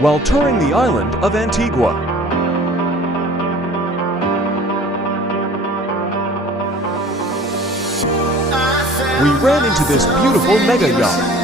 while touring the island of Antigua. We ran into this beautiful mega yacht.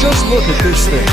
Just look at this thing.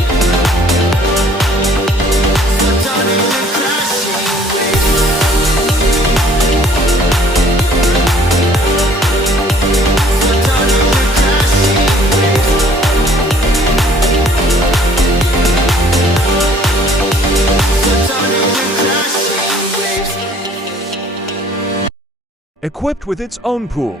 Equipped with its own pool.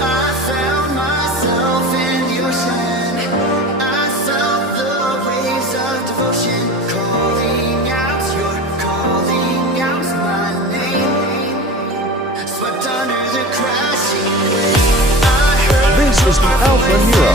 I found myself in the ocean. I felt the waves of devotion calling out my name. Swept under the crashing waves. This is the Alpha Nero.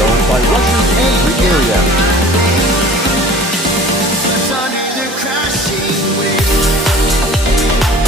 Owned by Russian Antigua.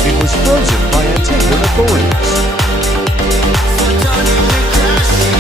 It was frozen by Antiguan authorities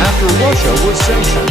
after Russia was sanctioned.